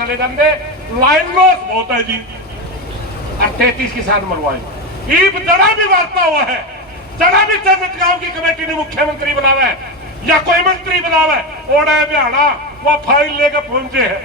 चले जाते। Line loss बहुत है जी, 33 किसान मरवाए। ईब जड़ा भी वार्ता हुआ है, जड़ा भी चंदगांव की कमेटी ने मुख्यमंत्री बनावा है या कोई मंत्री बनावा है, ओड़ा बिहाड़ा वो फाइल लेकर पहुंचे है,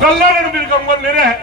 गल्ला रणबीर गंगवार ले रहे हैं।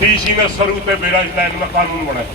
डीसी ने शुरू से बेराज लाइन में कानून बनाया।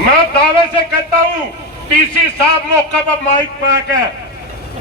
मैं दावे से कहता हूं डीसी साहब मौका पर माइक पैक है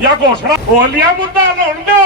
या घोषणा ओलिया मुद्दा लौट दो,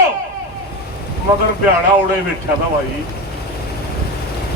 मगर बिहाड़ा उड़े बैठा था भाई,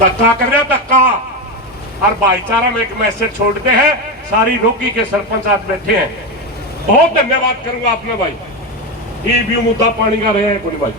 धक्का कर रहा धक्का। और भाईचारा में एक मैसेज छोड़ते हैं, सारी रोकी के सरपंच आज बैठे हैं, बहुत धन्यवाद करूंगा आपने भाई। ये भी मुद्दा पानी का रहे हैं कोई भाई,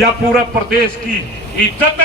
या पूरे प्रदेश की इज्जत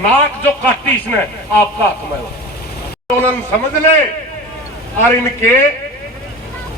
नाक जो काटी इसने आपका हाथ में उन्होंने समझ ले और इनके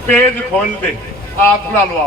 पेज खोल दे, हाथ ना लो।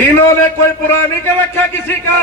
इन्होंने कोई बुरा नहीं कर रखा किसी का।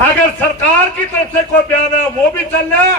अगर सरकार की तरफ से कोई बयान है वो भी चल रहा,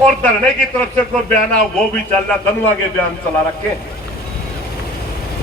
और धरने की तरफ से कोई बयान है वो भी चल रहा, धनुआ के बयान चला रखे।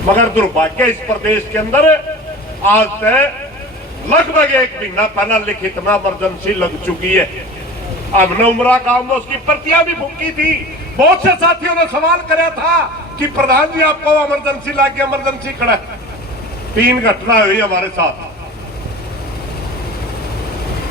मगर दुर्भाग्य इस प्रदेश के अंदर आज से लगभग 1 महीना पहला लिखित में इमरजेंसी लग चुकी है। हमने उमरा गांव में उसकी प्रतियां भी फूकी थी। बहुत से साथियों ने सवाल कराया था कि प्रधान जी आपको इमरजेंसी लाके इमरजेंसी खड़ा। 3 घटना हुई हमारे साथ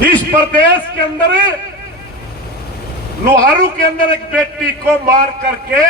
इस प्रदेश के अंदर। लोहारू के अंदर एक बेटी को मार करके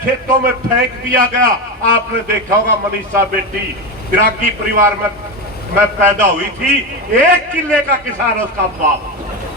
खेतों में फेंक दिया गया। आपने देखा होगा मनीषा बेटी बिरागी परिवार में पैदा हुई थी, 1 किले का किसान है उसका बाप,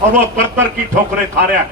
और वो बर्तर की ठोकरें खा रहा है।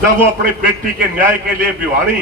जब वो अपनी बेटी के न्याय के लिए भिवानी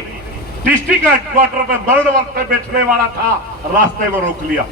डिस्ट्रिक्ट हेडक्वार्टर पे मरण वक्त पे बैठने वाला था, रास्ते में रोक लिया।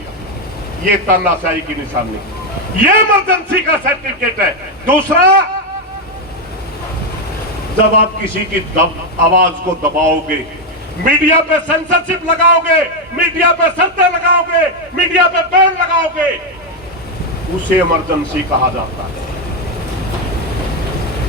ये तानाशाही की निशानी, ये इमरजेंसी का सर्टिफिकेट है। दूसरा, जब आप किसी की आवाज को दबाओगे, मीडिया पे सेंसरशिप लगाओगे, मीडिया पे शर्तें लगाओगे, मीडिया पे बैन लगाओगे, उसे इमरजेंसी कहा जाता है।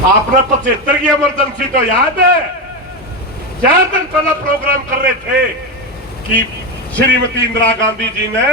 आपने 75 की इमरजेंसी तो याद है, 4 दिन पहले प्रोग्राम कर रहे थे कि श्रीमती इंदिरा गांधी जी ने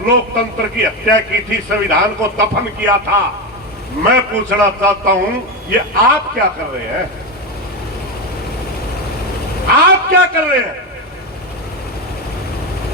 लोकतंत्र की हत्या की थी, संविधान को दफन किया था। मैं पूछना चाहता हूं, ये आप क्या कर रहे हैं? आप क्या कर रहे हैं?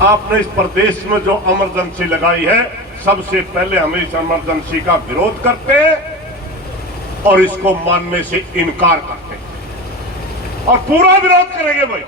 आपने इस प्रदेश में जो इमरजेंसी लगाई है, सबसे पहले हम इस इमरजेंसी का विरोध करते हैं और इसको मानने से इनकार करते हैं, और पूरा विरोध करेंगे भाई।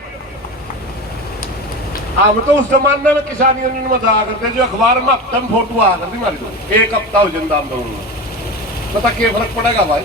हम तो उस जमाने में किसान यूनियन में जाया करते, जो अखबार में हफ्ते में फोटो आया करती हमारी, 1 हफ्ता हो जिंदा आंदोलन में। पता क्या फर्क पड़ेगा भाई?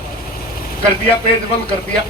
कर दिया, पेज बंद कर दिया।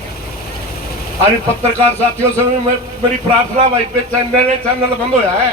अरे पत्रकार साथियों से भी मेरी प्रार्थना भाई, पे चैनल बंद होया है,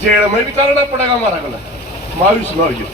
जेल में भी चलना पड़ेगा हमारा गला। मायूस न होइए,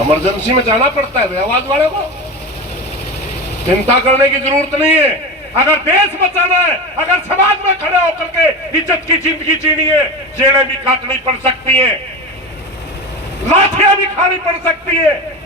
इमरजेंसी में जाना पड़ता है आवाज वाले को, चिंता करने की जरूरत नहीं है। अगर देश बचाना है, अगर समाज में खड़े होकर के इज्जत की जिंदगी जीनी है, जेलें भी काटनी पड़ सकती है, लाठियां भी खानी पड़ सकती है।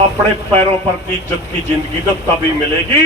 अपने पैरों पर की इज्जत की जिंदगी तो तभी मिलेगी,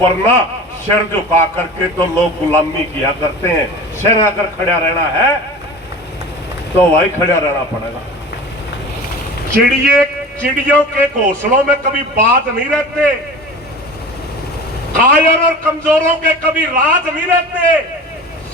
वरना सिर झुका करके तो लोग गुलामी किया करते हैं। सिर अगर खड़ा रहना है तो भाई खड़ा रहना पड़ेगा। चिड़ियों के घोंसलों में कभी बाज नहीं रहते, कायर और कमजोरों के कभी राज नहीं रहते।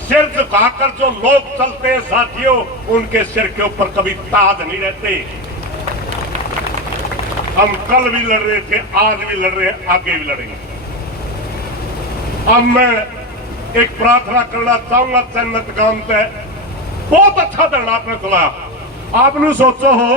सिर झुकाकर जो लोग चलते हैं साथियों, उनके सिर के ऊपर कभी ताज नहीं रहते। हम कल भी लड़ रहे थे, आज भी लड़ रहे हैं, आगे भी लड़ेंगे। अब मैं एक प्रार्थना करना चाहूंगा, चन्नत गांव पे बहुत अच्छा धरना आपने खुलाया। आपने सोचो हो,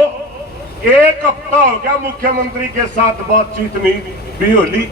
1 हफ्ता हो गया मुख्यमंत्री के साथ बातचीत नहीं भी होली।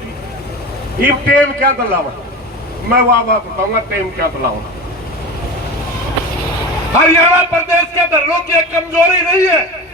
ये टेम क्या दलावा, मैं वहां बताऊंगा टेम क्या दलावा। हरियाणा प्रदेश के धरनों की एक कमजोरी नहीं है,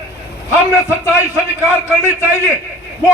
हमने सच्चाई स्वीकार करनी चाहिए। वो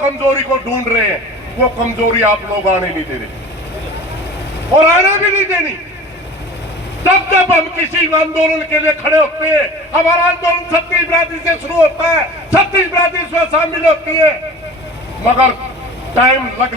कमजोरी को ढूंढ रहे हैं, वो कमजोरी आप लोग आने नहीं दे रहे और आने भी नहीं देनी। जब हम किसी आंदोलन के लिए खड़े होते हैं, हमारा आंदोलन छत्तीस बिरादरी से शुरू होता है, छत्तीस बिरादरी से शामिल होती है, मगर टाइम लग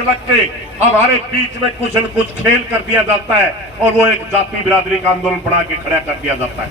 लग के हमारे बीच में कुछ न कुछ खेल कर दिया जाता है और वो एक जाति बिरादरी का आंदोलन बना के खड़ा कर दिया जाता है।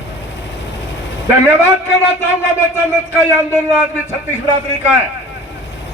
धन्यवाद करना चाहूंगा मैं चन्नत का, यह आंदोलन आज भी छत्तीस बिरादरी का है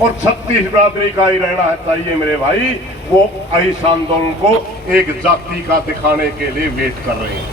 और छत्तीस बिरादरी का ही रहना है चाहिए मेरे भाई। वो इस आंदोलन को एक जाति का दिखाने के लिए वेट कर रहे हैं।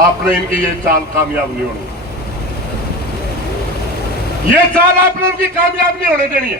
आपने इनकी ये चाल कामयाब नहीं होनी, ये चाल आपने उनकी कामयाब नहीं होने देनी है,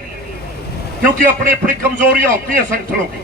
क्योंकि अपनी अपनी कमजोरियां होती हैं संगठनों की।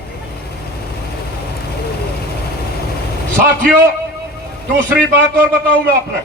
साथियों, दूसरी बात और बताऊं मैं आपने,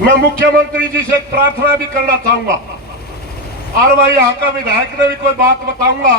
मैं मुख्यमंत्री जी से एक प्रार्थना भी करना चाहूंगा और भाई यहाँ का विधायक ने भी कोई बात बताऊंगा।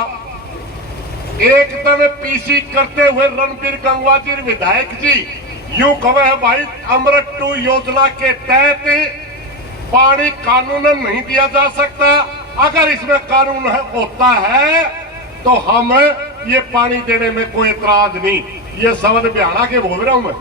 एक दिन पीसी करते हुए रणबीर गंगवा जी विधायक जी यूं कहे है भाई, अमृत 2 योजना के तहत पानी कानूनन नहीं दिया जा सकता, अगर इसमें कानून होता है तो हम ये पानी देने में कोई एतराज नहीं। ये शब्द बिहाड़ा के बोल रहा हूं मैं,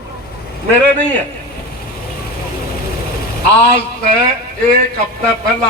मेरे नहीं है। आज से एक हफ्ता पहला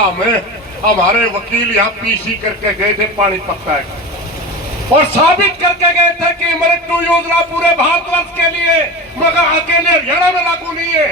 हमारे वकील यहाँ पीसी करके गए थे पानीपत तक और साबित करके गए थे कि अमृत 2 योजना पूरे भारतवर्ष के लिए, मगर अकेले हरियाणा में लागू नहीं है।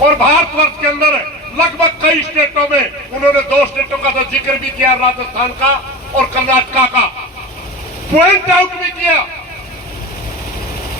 और भारतवर्ष के अंदर लगभग कई स्टेटों में उन्होंने 2 स्टेटों का तो जिक्र भी किया, राजस्थान का और कर्नाटका का, पॉइंट आउट भी किया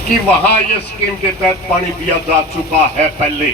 कि वहां ये स्कीम के तहत पानी दिया जा चुका है पहले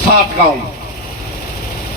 7 गांव में,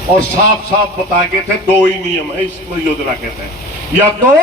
और साफ साफ बताए गए थे 2 ही नियम है इस योजना के तहत, या तो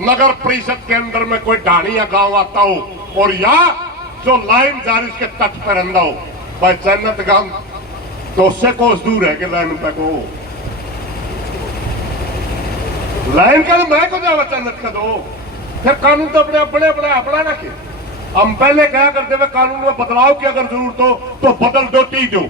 नगर परिषद के अंदर में कोई ढाणी या गांव आता हो और या जो लाइन जारी के तट पर रहता हो। भाई चन्नत गांव तो उससे कोस दूर है कि लाइन पे को लाइन का तो मैं को जावा चन्नत का दो, फिर कानून तो अपने अपना रखे। हम पहले क्या करते हुए कानून में बदलाव की अगर जरूरत हो तो बदल दो, टी दो,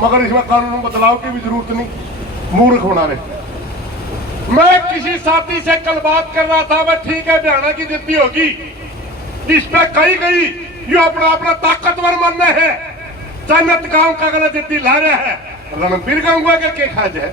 मगर इसमें कानून में बदलाव की भी जरूरत नहीं, मूर्ख बना रहे। मैं किसी साथी से कल बात कर रहा था, वह ठीक है बिहाड़ा की जिद्दी होगी, इस पे कही गई ये अपना ताकतवर मानना है, चन्नत गांव का गलत जिद्दी ला रहा है, रणबीर गंगवा के खाज है,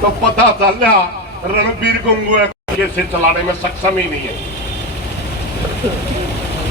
तो पता चल रहा रणबीर गंगवा से चलाने में सक्षम ही नहीं है।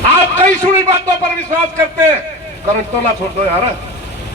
आप कई सुनी बातों पर विश्वास करते हैं, करंट तो ना छोड़ दो यार,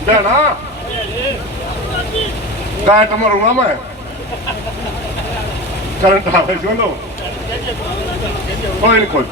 देना काट मरूंगा मैं, करंट आवे सुनो कोई नहीं कोई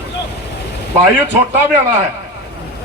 भाई, छोटा भी आना है,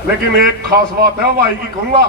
लेकिन एक खास बात है भाई की कहूंगा,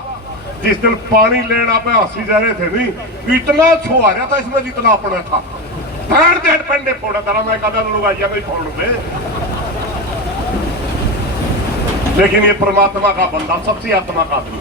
जिस दिन पानी लेना पे हंसी जा रहे थे नहीं, इतना छो आ रहा था इसमें जितना अपना था, पंडे फोड़ा था, मैं कहता लोग आइया नहीं फोड़ दे, लेकिन ये परमात्मा का बंदा, सबसे आत्मा का आदमी।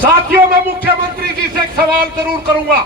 साथियों, मैं मुख्यमंत्री जी से एक सवाल जरूर करूंगा,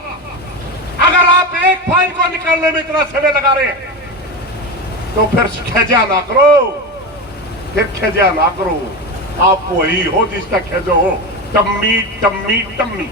अगर आप एक फाइल को निकालने में इतना समय लगा रहे हैं तो फिर खेजा ना करो, फिर खेजा ना करो, आप वही हो जिसका खेजो हो, टम्मी टम्मी टम्मी।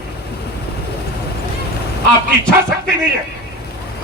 आपकी इच्छा शक्ति नहीं है,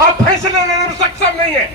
आप फैसले लेने में सक्षम नहीं है,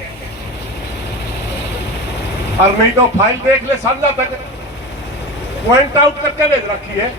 और नहीं तो फाइल देख ले, सामना तक पॉइंट आउट करके भेज रखी है।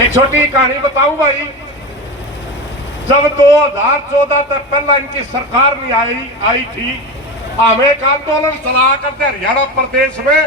एक छोटी कहानी बताऊं भाई, जब 2014 तक पहला इनकी सरकार नहीं आई थी, हमें एक आंदोलन चला करते हरियाणा प्रदेश में,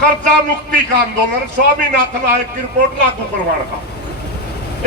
कर्जा मुक्ति का आंदोलन, स्वामीनाथन आयोग की रिपोर्ट लागू करवाने का।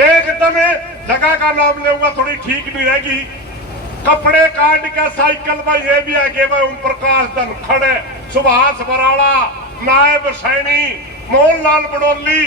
एक दिन जगह का नाम लूंगा, थोड़ी ठीक नहीं रहेगी, कपड़े काट के साइकिल में ये भी है कि ओम प्रकाश धनखड़, सुभाष बराड़ा, नायब सैनी, मोहनलाल बडोली,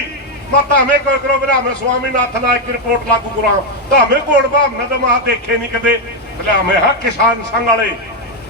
मत हमें कोई करो बोले हमें स्वामीनाथन आयोग की रिपोर्ट लागू करा, तो हमें गोड़बा हमने तो वहां देखे नहीं कदे, बोले हमें हाँ किसान संघ वाले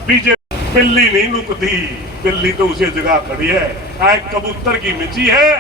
बीजेपी। बिल्ली नहीं लुकती, बिल्ली तो उसी जगह खड़ी है, आग कबूतर की मिची है।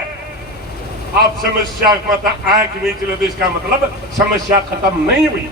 आप समस्या मत आग मिच ले, इसका मतलब समस्या खत्म नहीं हुई।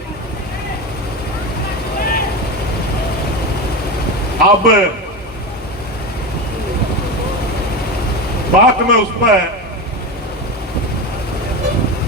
अब बात में उस पर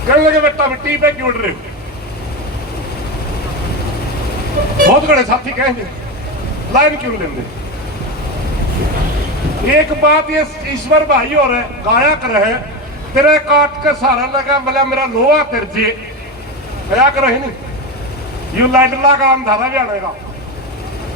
कहने लगे बेटा मिट्टी पे क्यों उड़ रहे हो, बहुत बड़े साथी कहेंगे लाइन क्यों लेंगे। एक बात ये ईश्वर भाई और गायक रहे, तेरे काट के सारा लगा बोला मेरा लोहा तिरजे, क्या कर रही नहीं, यू लाडला काम था हरियाणा का।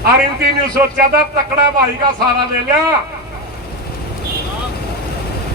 और इन तीन सोचा था तकड़ा भाई का सारा ले लिया,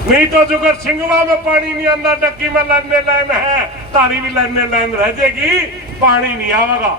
नहीं तो जुगर सिंगवा में पानी नहीं आना, डक्की में लड़ने लाइन है, तारी भी लड़ने लाइन रह जाएगी, पानी नहीं आवेगा।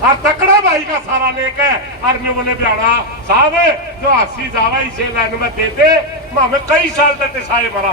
और तकड़ा भाई का सारा लेके और मैं बोले ब्याड़ा साहब जो 80 जावा इसे लाइन में देते मैं कई साल तक साए मरा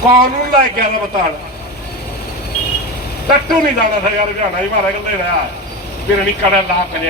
कानून ला गया था बता टट्टू नहीं जाना था यार ब्याड़ा ही मारा गल रहा मेरे नहीं कड़ा ला कर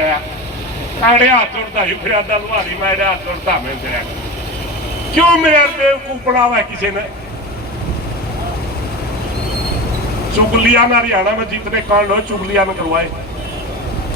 आड़े हाथ उड़ता ही फिर लुहारी मैं हाथ उड़ता मैं क्यों मेरे बेवकूफ बनावा किसी ने। चुगलिया में हरियाणा में जितने कांड हो चुगलिया में करवाए,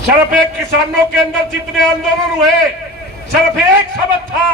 सिर्फ एक किसानों के अंदर जितने आंदोलन हुए सिर्फ एक शब्द था,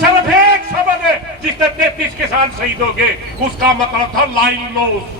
सिर्फ एक शब्द है जिसने 33 किसान शहीद हो गए, उसका मतलब था लाइन नोस।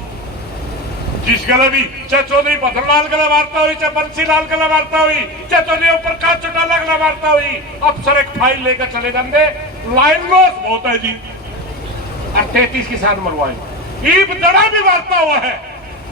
जिस गले भी चाहे चौधरी भद्रलाल गला वार्ता हुई, चाहे बंसीलाल गला वार्ता हुई, चाहे चौधरी ऊपर का चौटाला गला वार्ता हुई, अफसर एक फाइल लेकर चले जाते लाइन नोस बहुत है जी। 33 किसान मरवाए, ईब जरा भी वार्ता हुआ है,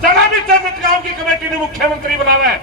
जरा भी चंद गांव की कमेटी ने मुख्यमंत्री बनावा है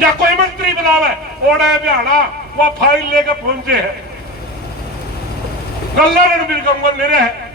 या कोई मंत्री बनावा है, ओड़ा बिहाड़ा वो फाइल लेकर पहुंचे है, गल्ला रणबीर गंगल ले रहे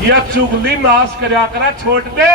या चुगली नाश करा करा छोड़ दे।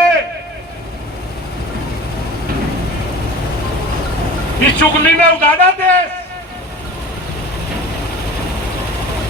इस चुगली ने उजाड़ा देश।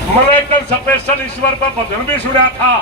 मैंने एक दिन स्पेशल ईश्वर पर भजन भी सुना था,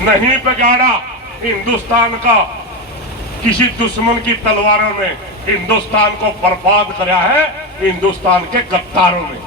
नहीं बिगाड़ा हिंदुस्तान का किसी दुश्मन की तलवारों ने, हिंदुस्तान को बर्बाद कराया है हिंदुस्तान के गद्दारों ने।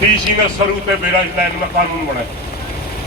टीसी ने शुरू से बेराज लाइन में कानून बनाया।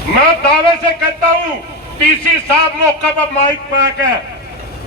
मैं दावे से कहता हूं टीसी साहब मौके पर माइक पे आके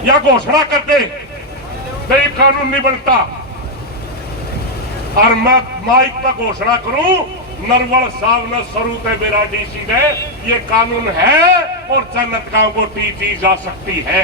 या घोषणा कर दे नहीं कानून नहीं बनता, और मैं माइक पर घोषणा करूं नरवल साहब ने शुरू से मेरा डीसी ने ये कानून है और जन्नत गांव को टीसी जा सकती है।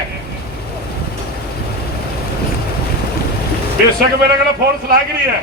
बेशक मेरे को फोर्स लाग रही है,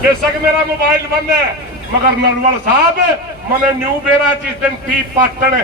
बेशक मेरा मोबाइल बंद है, मगर नरवल साहब मैंने न्यू बेरा जिस दिन टी पाटन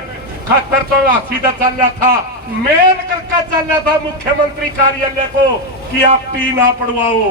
खतर तो 80 चल रहा था, मेल करके चल रहा था मुख्यमंत्री कार्यालय को कि आप टी ना पड़वाओ।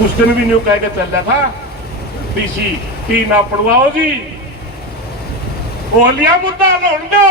उस दिन भी न्यू कह के चल रहा था टीसी टी ना पड़वाओ जी, ओलिया मुद्दा लौट दो,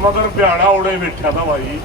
मगर ब्याड़ा उड़े बैठा था भाई,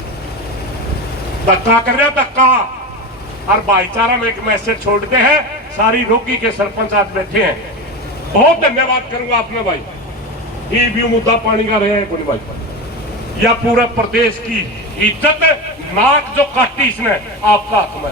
धक्का कर रहा धक्का। और भाईचारा में एक मैसेज छोड़ते हैं, सारी रोगी के सरपंच आज बैठे हैं, बहुत धन्यवाद करूंगा आपने भाई, ये भी मुद्दा पानी का रहे हैं कोई भाई, या पूरे प्रदेश की इज्जत नाक जो काटी इसने आपका हाथ में,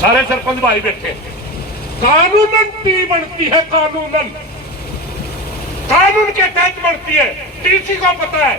सारे सरपंच भाई बैठे। कानूनन टी बनती है, कानूनन कानून के तहत बनती है, टीसी को पता है,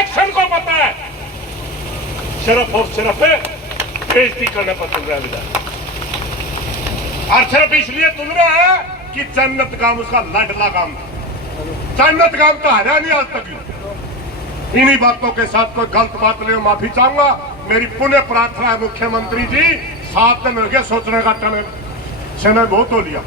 एक्शन को पता है, सिर्फ और सिर्फ बेइज्जती करने पर तुल रहा है, और सिर्फ इसलिए तुल रहा है कि जन्नत गांव उसका लाडला गांव, जन्नत गांव का हरा नहीं आज तक। इन्हीं बातों के साथ कोई गलत बात ले माफी चाहूंगा। मेरी पुण्य प्रार्थना है मुख्यमंत्री जी, 7 दिन हो गए सोचने का समय बहुत हो लिया।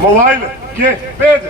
मोबाइल ये पेज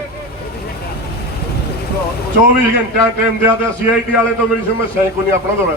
24 घंटे टाइम दिया था, CID वाले तो मेरी समस्या को नहीं अपना दौरा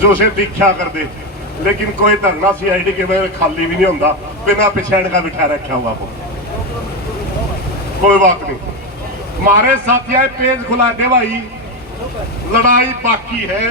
जो उसे दीक्षा कर दे, लेकिन कोई धरना CID के वजह खाली भी नहीं होता, बिना पिछड़ का बिठा रखा हुआ को। कोई बात नहीं, हमारे साथी आए पेज खुला दे भाई, लड़ाई बाकी है,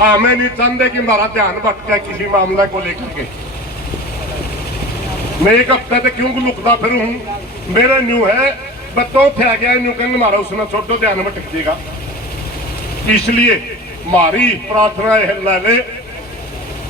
हमें नहीं चाहते कि हमारा ध्यान भटके किसी मामले को लेकर के। मैं एक हफ्ते से क्यों लुकता फिर हूं, मेरे न्यू है बच्चों थे आ गया न्यू कहेंगे हमारा उसने छोटो ध्यान में टिकेगा, इसलिए हमारी प्रार्थना है लाले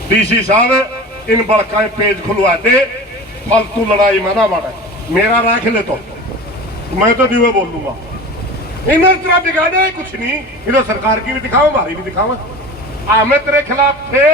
डीसी साहब इन बड़का पेज खुलवा दे, फालतू लड़ाई में ना मारे, मेरा राख ले तो मैं तो नहीं बोल दूंगा, इन्हें तरह बिगाड़े कुछ नहीं, इधर सरकार की भी दिखाओ हमारी भी दिखाओ, हमें तेरे खिलाफ थे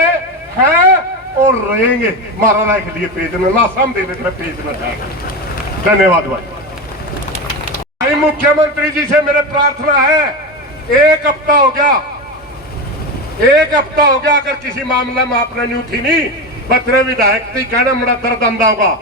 हैं और रहेंगे, मारा राख लिए पेज में ना सम दे तेरे पेज में। धन्यवाद भाई। मुख्यमंत्री जी से मेरे प्रार्थना है, एक हफ्ता हो गया, अगर किसी मामले में आपने न्यू थी नहीं पर तेरे विधायक ती कहना बड़ा दर्द आंदा होगा।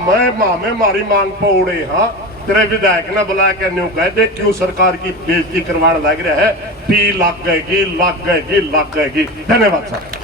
मैं मामे मारी मांग पौड़े हाँ तेरे विधायक ने बुला के न्यू कह दे क्यों सरकार की बेइज्जती करवाने लग रहा है। पी लग गएगी लग गएगी लग गएगी। धन्यवाद साहब।